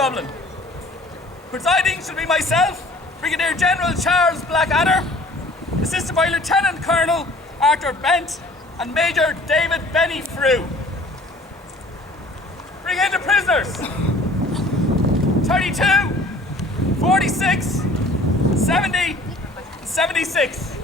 Dublin. Presiding shall be myself, Brigadier General Charles Blackadder, assisted by Lieutenant Colonel Arthur Bent and Major David Benny Frew. Bring in the prisoners. 32, 46, 70, 76.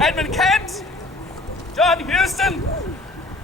Edmund Kent, John Houston,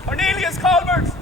Cornelius Colbert,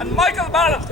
and Michael Mallon.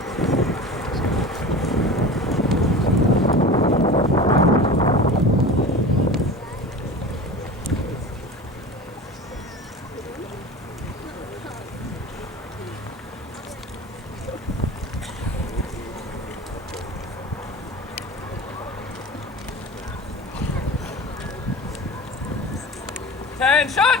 Attention!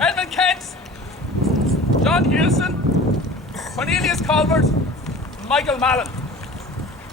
Edmund Kent, John Houston, Cornelius Colbert, and Michael Mallon.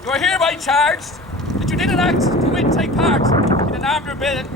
You are hereby charged that you did an act to take part in an armed rebellion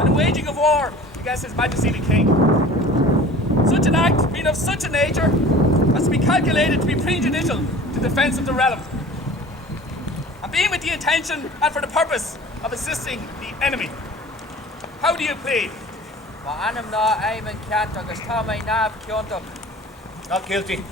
and a waging of war against His Majesty the King. Such an act being of such a nature as to be calculated to be prejudicial to the defence of the realm, and being with the intention and for the purpose of assisting the enemy. How do you plead? Not guilty.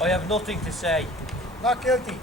I have nothing to say. Not guilty.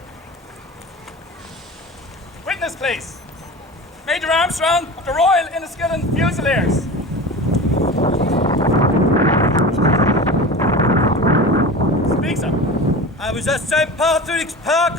Witness, please. Major Armstrong of the Royal Enniskillen Fusiliers. Speak, sir. I was at St. Patrick's Park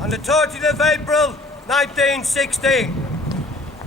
on the 30th of April, 1916.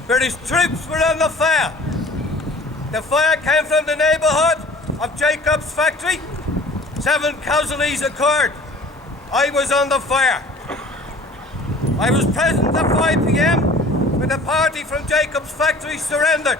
British troops were on the fire. The fire came from the neighbourhood of Jacob's factory. 7 casualties occurred. I was on the fire. I was present at 5 p.m. when the party from Jacob's factory surrendered.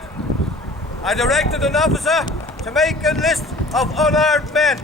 I directed an officer to make a list of unarmed men.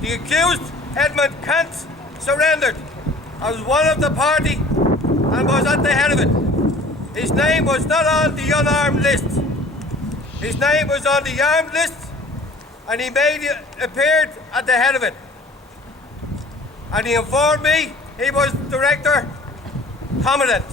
The accused, Edmund Kent, surrendered. I was one of the party and was at the head of it. His name was not on the unarmed list. His name was on the armed list, and he appeared at the head of it. And he informed me he was Director Commandant.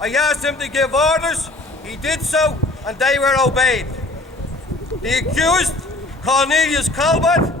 I asked him to give orders, he did so, and they were obeyed. The accused, Cornelius Colbert,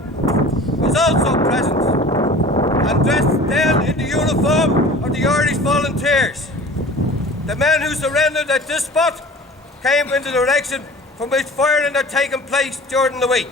was also present and dressed then in the uniform of the Irish Volunteers. The men who surrendered at this spot came in the direction from which firing had taken place during the week.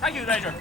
Thank you, Major.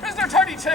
Prisoner 32,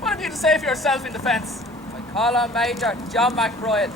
what have you to say for yourself in defence? I call on Major John McBride.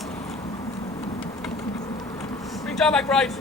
Bring John McBride.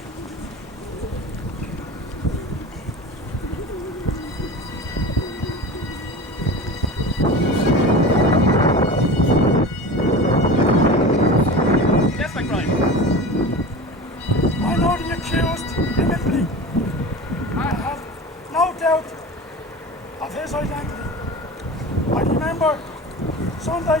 Sunday,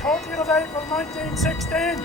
30th of April 1916,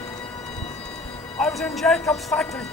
I was in Jacob's factory.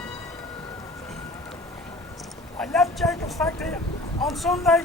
I left Jacob's factory on Sunday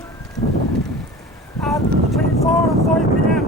at between 4 and 5 p.m.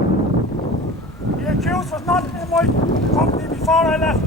The accused was not in my company before I left.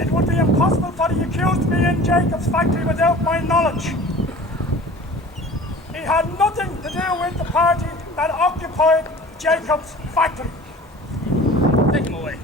It would be impossible for the accused to be in Jacob's factory without my knowledge. He had nothing to do with the party that occupied Jacob's factory. Take him away.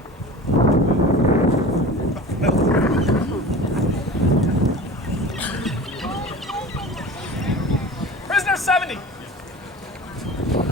Prisoner 70.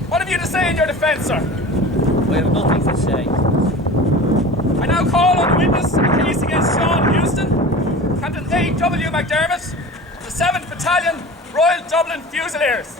What have you to say in your defence, sir? I have nothing to say. I now call on the witness in the case against Sean Houston, Captain A.W. McDermott, the 7th Battalion, Royal Dublin Fusiliers.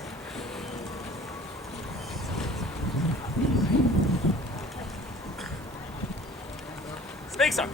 Speak, sir.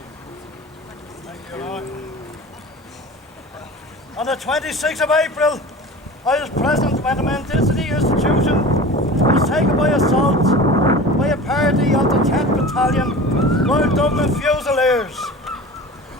Thank you, Lord. On the 26th of April, I was present when the Mendicity Institution was taken by assault by a party of the 10th Battalion, Royal Dublin Fusiliers.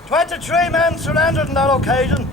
23 men surrendered on that occasion.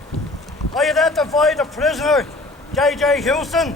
I identified the prisoner, J.J. Houston,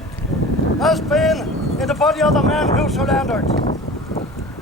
as being in the body of the men who surrendered.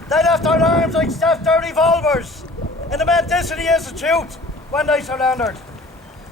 They left their arms except their revolvers in the Mendicity Institute when they surrendered.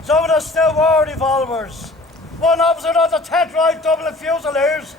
Some of them still wore revolvers. One officer of the 10th Royal Dublin Fusiliers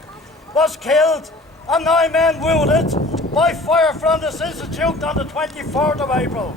was killed and 9 men wounded by fire from this institute on the 24th of April.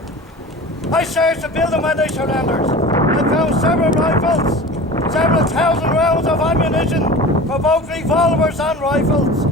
I searched the building when they surrendered. I found several rifles, several thousand rounds of ammunition for both revolvers and rifles.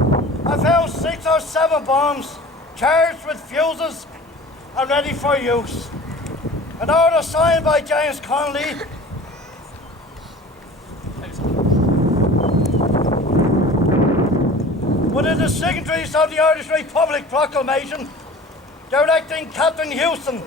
I found 6 or 7 bombs charged with fuses and ready for use. An order signed by James Connolly within the signatories of the Irish Republic Proclamation directing Captain Houston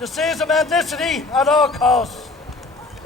to seize the mendicity at all costs.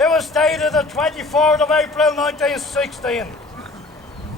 It was dated the 24th of April 1916.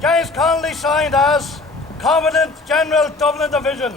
James Connolly signed as Commandant General Dublin Division.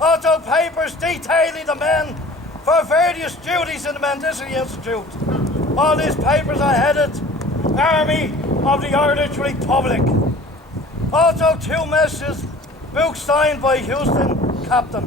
Also papers detailing the men for various duties in the Mendicity Institute. All these papers are headed Army of the Irish Republic. Also 2 messages, books signed by Houston, Captain.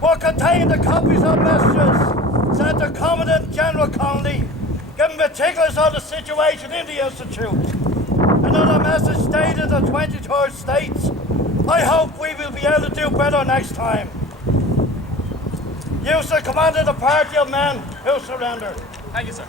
What contained the copies of messages sent to Commandant General Connolly giving particulars of the situation in the Institute. Another message stated the 23rd states. I hope we will be able to do better next time. You, sir, commanded a party of men who surrendered. Thank you, sir.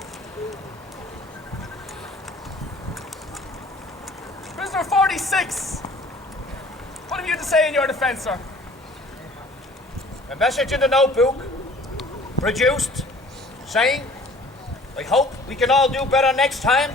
Prisoner 46, what have you to say in your defence, sir? A message in the notebook, produced, saying, I hope we can all do better next time,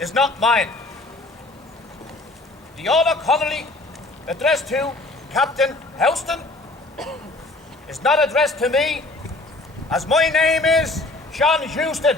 is not mine. The order Connolly addressed to Captain Houston is not addressed to me, as my name is John Houston.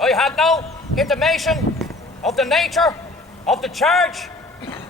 I had no intimation of the nature of the charge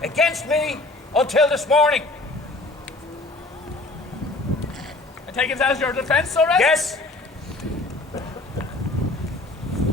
against me until this morning. I take it as your defence, sir? Yes,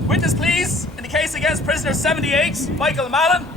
Witness, please, in the case against prisoner 78, Michael Mallon,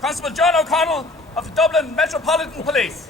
Constable John O'Connell of the Dublin Metropolitan Police.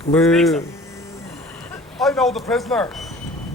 Speak, sir. I know the prisoner,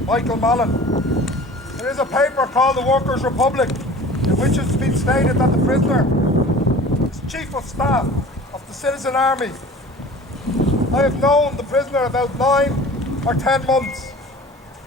Michael Mallon. There is a paper called the Workers' Republic, in which it's been stated that the prisoner is Chief of Staff of the Citizen Army. I have known the prisoner about 9 or 10 months.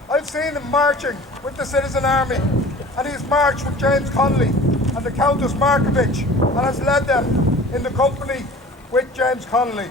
I've seen him marching with the Citizen Army, and he has marched with James Connolly and the Countess Markovich, and has led them in the company with James Connolly.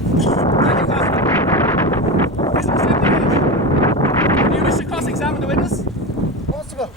Thank you, Constable. Prisoner 78, do you wish to cross-examine the witness? Constable,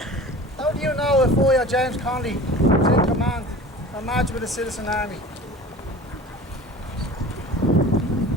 how do you know if I or James Connolly was in command or marched with the Citizen Army?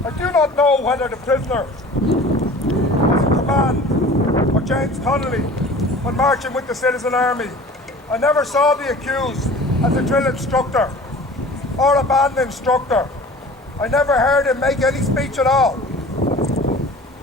I do not know whether the prisoner was in command or James Connolly when marching with the Citizen Army. I never saw the accused as a drill instructor or a band instructor. I never heard him make any speech at all.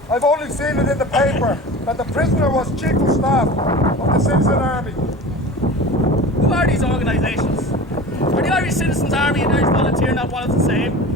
I've only seen it in the paper that the prisoner was Chief of Staff of the Citizen Army. Who are these organisations? Are the Irish Citizens Army and Irish Volunteer not one and the same?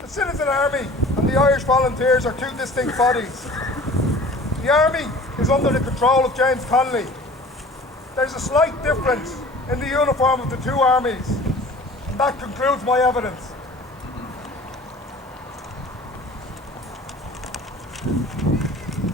The Citizen Army and the Irish Volunteers are two distinct bodies. The Army is under the control of James Connolly. There's a slight difference in the uniform of the two armies, and that concludes my evidence.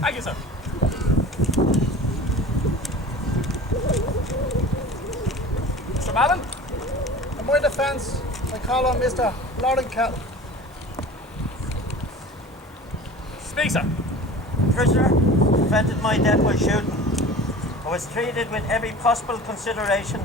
Thank you, sir. Mr. Mallon? In my defence, I call on Mr. Lauren Kettle. Speak, sir. Prisoner prevented my death by shooting. I was treated with every possible consideration,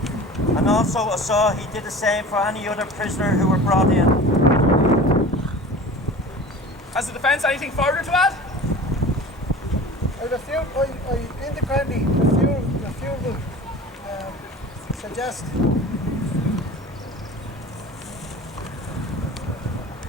and also saw he did the same for any other prisoner who were brought in. Has the defence anything further to add? I independently refuse to suggest.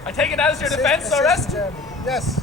I take it as your defence, or arrest? Yes.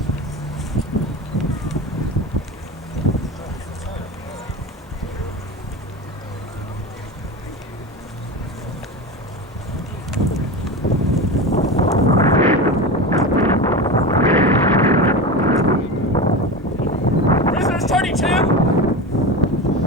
Prisoners 32,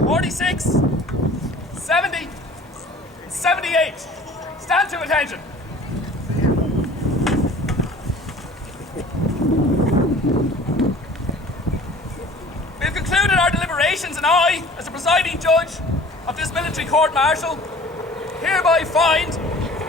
46, 70, and 78. Stand to attention. We have concluded our deliberations, and I, as the presiding judge of this military court-martial, hereby find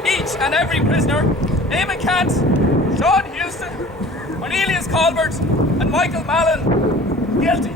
each and every prisoner, Eamon Cant, Sean Houston, Cornelius Colbert, and Michael Mallon, guilty.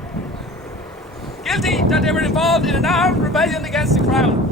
Guilty that they were involved in an armed rebellion against the Crown.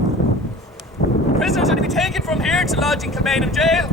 Prisoners are to be taken from here to lodge in Kilmainham Jail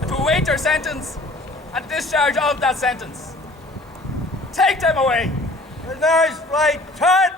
and to await their sentence and the discharge of that sentence. Take them away. Prisoners, flight 10!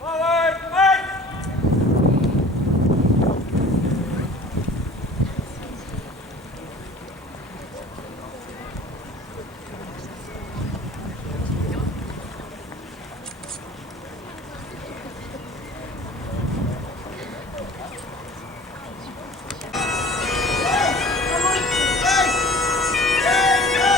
Forward, march!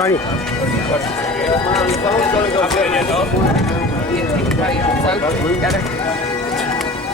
Sorry.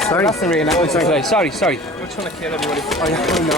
Sorry. That's the reenactment today. Sorry. We're trying to kill everybody. Oh, yeah. No.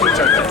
Photobomb.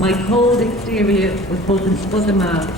My cold exterior was but a mask.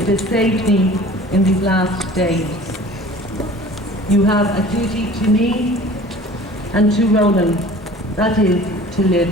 It has saved me in these last days. You have a duty to me and to Ronan, that is, to live.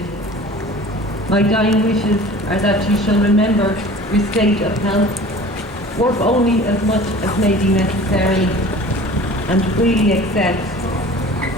My dying wishes are that you shall remember your state of health, work only as much as may be necessary, and freely accept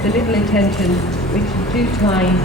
the little attention which in due time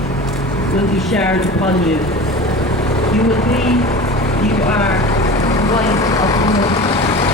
will be showered upon you. You will be, you are, the wife of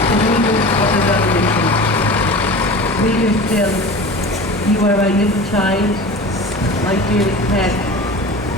the leaders of the revolution. Sweeter still, you are my little child, my dearest pet,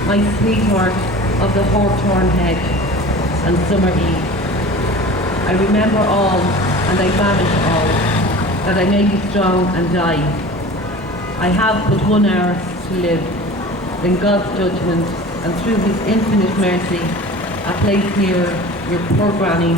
my sweetheart of the hawthorn hedge and summer eve. I remember all, and I banish all, that I may be strong and die. I have but 1 hour to live, then God's judgment, and through his infinite mercy, a place near your poor granny,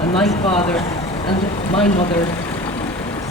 and my father, and my mother,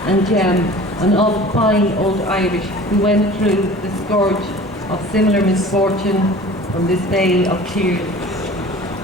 and Jem, and all the fine old Irish who went through the scourge of similar misfortune from this vale of tears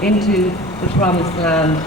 into the promised land.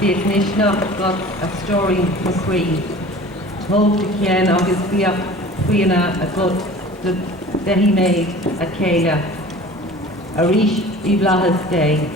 The Ignishnach got a story McCree, told to Kien agus Biach Quina a good that he made a Kayla. Arish Iblahas Day,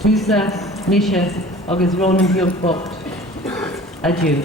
Tusa, Nisha, agus Ronan Bjork Bocht. Adieu.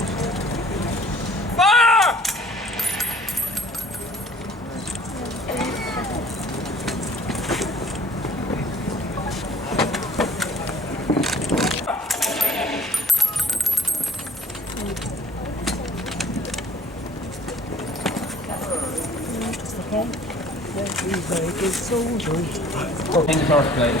King's Earthquake.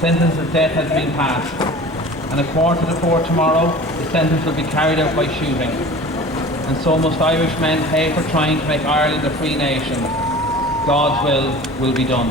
Sentence of death has been passed, and 3:45 tomorrow, the sentence will be carried out by shooting. And so must Irish men pay for trying to make Ireland a free nation. God's will be done.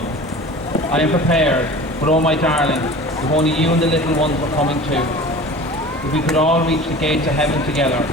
I am prepared, but oh my darling, if only you and the little ones were coming too. If we could all reach the gates of heaven together.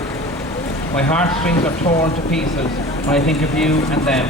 My heartstrings are torn to pieces when I think of you and them.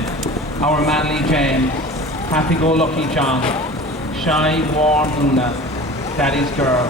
Our manly James, happy-go-lucky John, shy, warm Una, Daddy's girl,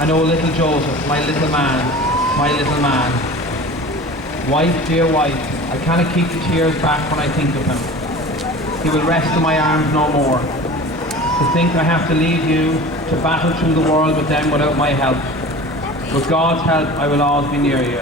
and oh little Joseph, my little man, my little man. Wife, dear wife, I cannot keep the tears back when I think of him. He will rest in my arms no more. To think I have to leave you to battle through the world with them without my help. With God's help, I will always be near you.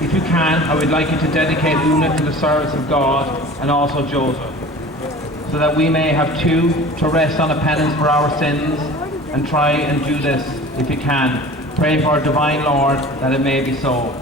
If you can, I would like you to dedicate Una to the service of God and also Joseph, so that we may have two to rest on a penance for our sins, and try and do this, if you can. Pray for our divine Lord that it may be so.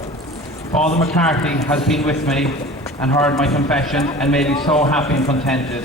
Father McCarthy has been with me and heard my confession and made me so happy and contented.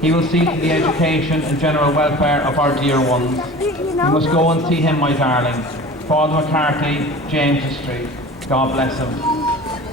He will see to the education and general welfare of our dear ones. You must go and see him, my darling. Father McCarthy, James Street. God bless him.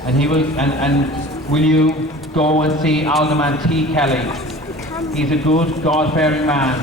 And he will will you go and see Alderman T. Kelly? He's a good, God-fearing man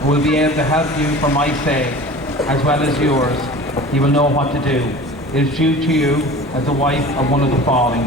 and will be able to help you for my sake, as well as yours. He will know what to do. It is due to you as the wife of one of the fallen.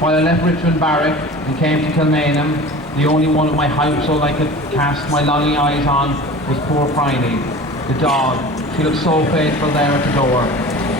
While I left Richmond Barrack and came to Kilmainham, the only one of my household I could cast my longing eyes on was poor Phryne, the dog. She looked so faithful there at the door.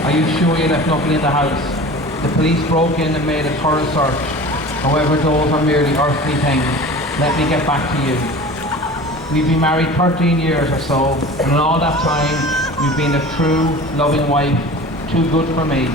Are you sure you left nothing in the house? The police broke in and made a thorough search. However, those are merely earthly things. Let me get back to you. We've been married 13 years or so, and in all that time, you've been a true, loving wife, too good for me.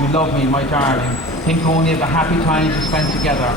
You love me, my darling. Think only of the happy times we spent together.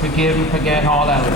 Forgive and forget all else.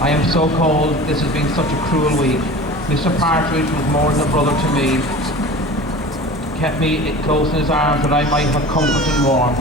I am so cold, this has been such a cruel week. Mr. Partridge was more than a brother to me. Kept me close in his arms that I might have comfort and warmth.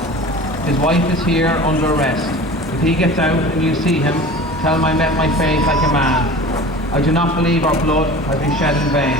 His wife is here under arrest. If he gets out and you see him, tell him I met my fate like a man. I do not believe our blood has been shed in vain.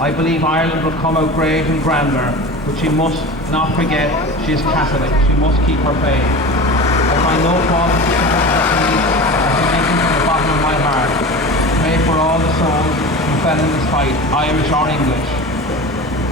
I believe Ireland will come out great and grander, but she must not forget she is Catholic. She must keep her faith. I find no fault with the I think from the bottom of my heart. Pray for all the souls who fell in this fight, Irish or English.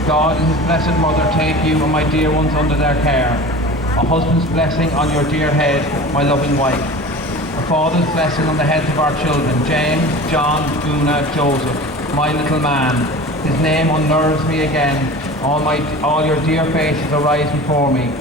God and his blessed mother take you and my dear ones under their care. A husband's blessing on your dear head, my loving wife. A father's blessing on the heads of our children, James, John, Una, Joseph, my little man. His name unnerves me again. All your dear faces arise before me.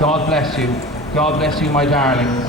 God bless you. God bless you, my darlings.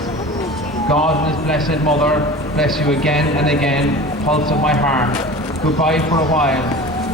God and his blessed mother bless you again and again, pulse of my heart. Goodbye for a while.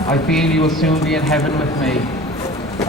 I feel you will soon be in heaven with me.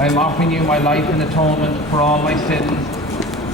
I am offering you my life in atonement for all my sins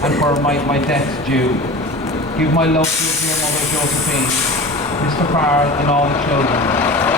and for my debts due. Give my love to your dear mother Josephine, Mr. Farrell and all the children.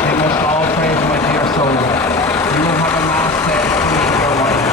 They must all pray for my dear soul. You will have a mass said to me, your wife.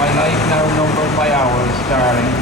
My life now numbers by hours, darling.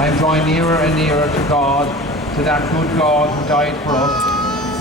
I am drawing nearer and nearer to God, to that good God who died for us,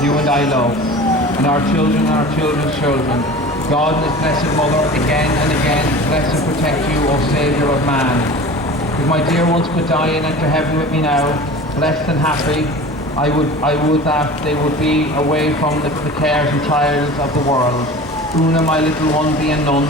you and I love, and our children and our children's children. God and his blessed mother again and again bless and protect you, O Saviour of man. If my dear ones could die and enter heaven with me now, blessed and happy, I would that they would be away from the cares and trials of the world. Una, my little one, be a nun.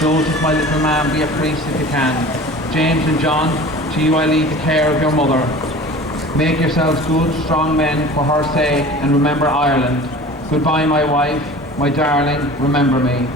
Joseph, my little man, be a priest if you can. James and John, to you I leave the care of your mother. Make yourselves good, strong men for her sake, and remember Ireland. Goodbye, my wife, my darling, remember me.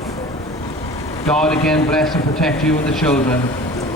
God again bless and protect you and the children.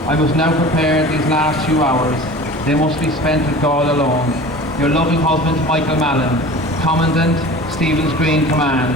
I must now prepare these last few hours. They must be spent with God alone. Your loving husband, Michael Mallon, Commandant, Stephen's Green Command.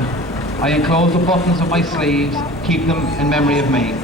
I enclose the buttons of my sleeves, keep them in memory of me.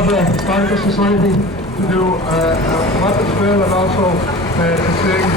Cabaret Historical Society to do a weapons drill and also to sing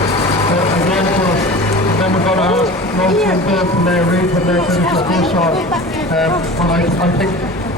again for us. And then we're going to ask Rose and Bill from Mayor Reid when they finish the first song. But I think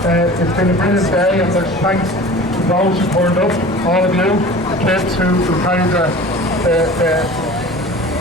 it's been a brilliant day, and there's thanks to those who turned up, all of you, the kids who carried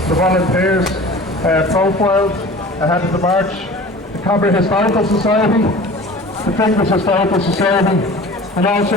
the volunteers profiles ahead of the march, the Cabaret Historical Society, the Fingers Historical Society, and also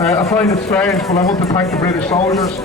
I find it strange, but I want to thank the British soldiers,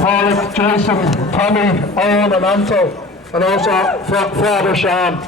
Paul, Jason, Tommy, Owen and Anto, and also Father Sean.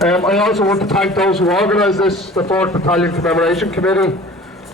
I also want to thank those who organised this, the 4th Battalion Commemoration Committee,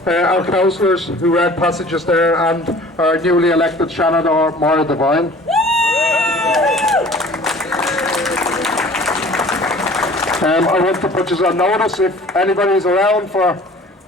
our councillors who read passages there, and our newly elected Shannon or Maura Devine. I want to put you on notice, if anybody is around for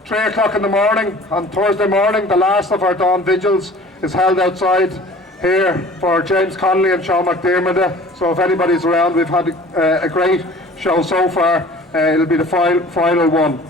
3 o'clock in the morning on Thursday morning, the last of our dawn vigils is held outside here for James Connolly and Sean McDermott. So if anybody's around, we've had a great show so far. It'll be the final one.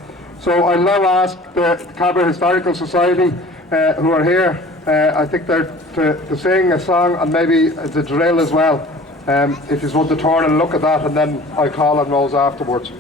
So I'll now ask the Cabaret Historical Society who are here, I think they're to sing a song and maybe the drill as well. If you want to turn and look at that, and then I'll call on Rose afterwards.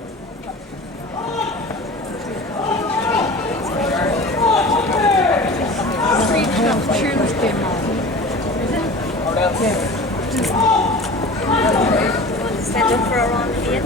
Stand up for a round again.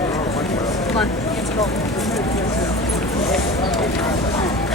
Come on, let's go.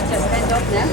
Just stand up now.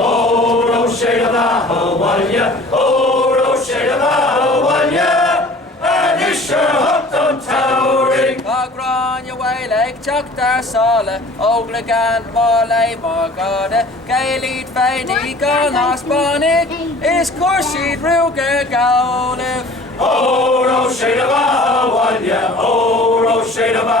Chucktar Sala, Oglegan, Marley, Margada, Gailid, Vaini, Ganas, Bonnet, is Corsid, Ruger, Gaulif. Oh, Roshadava, Walya, oh, Roshadava,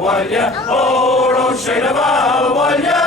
Walya, oh, Roshadava, Walya,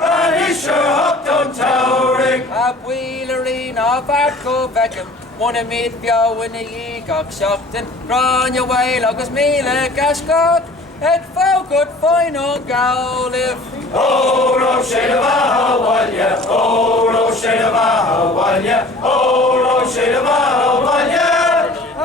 and he sure hooked on towering. A wheelerine of Arco Beckham, one of me, Bio in the Eagok Shockton, run your way, Locus Mila, Gascot. Et focus final Gaulif. Oh, Roshadava, Walya, oh, Roshadava, Walya, oh, Roshadava, Walya,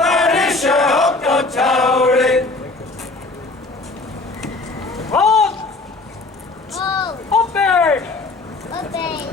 and he sure hooked on towering. Ron! Oh! Up there! Up there!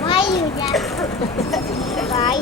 Why you that? Why?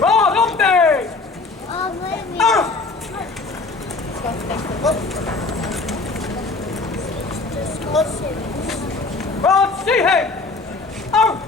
Ron, up there! Oh, baby. Ron, see him! Out!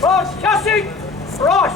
Ross, chassis! Ross!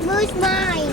Who's mine?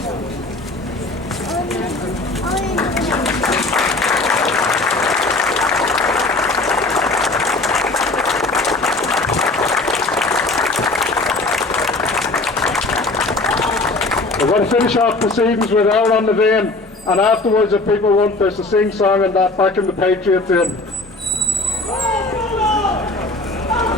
We're going to finish off proceedings with Hour on the Vein, and afterwards, if people want, there's a sing song and that back in the Patriot Inn.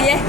Yeah.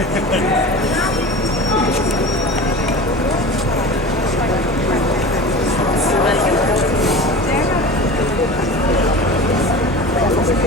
Look,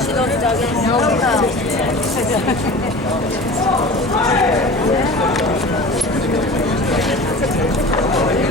she loves doggies.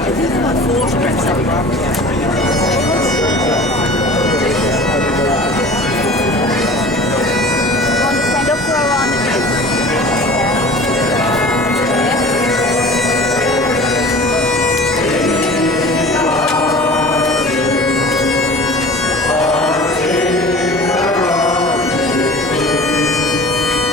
I think I'm on 40%.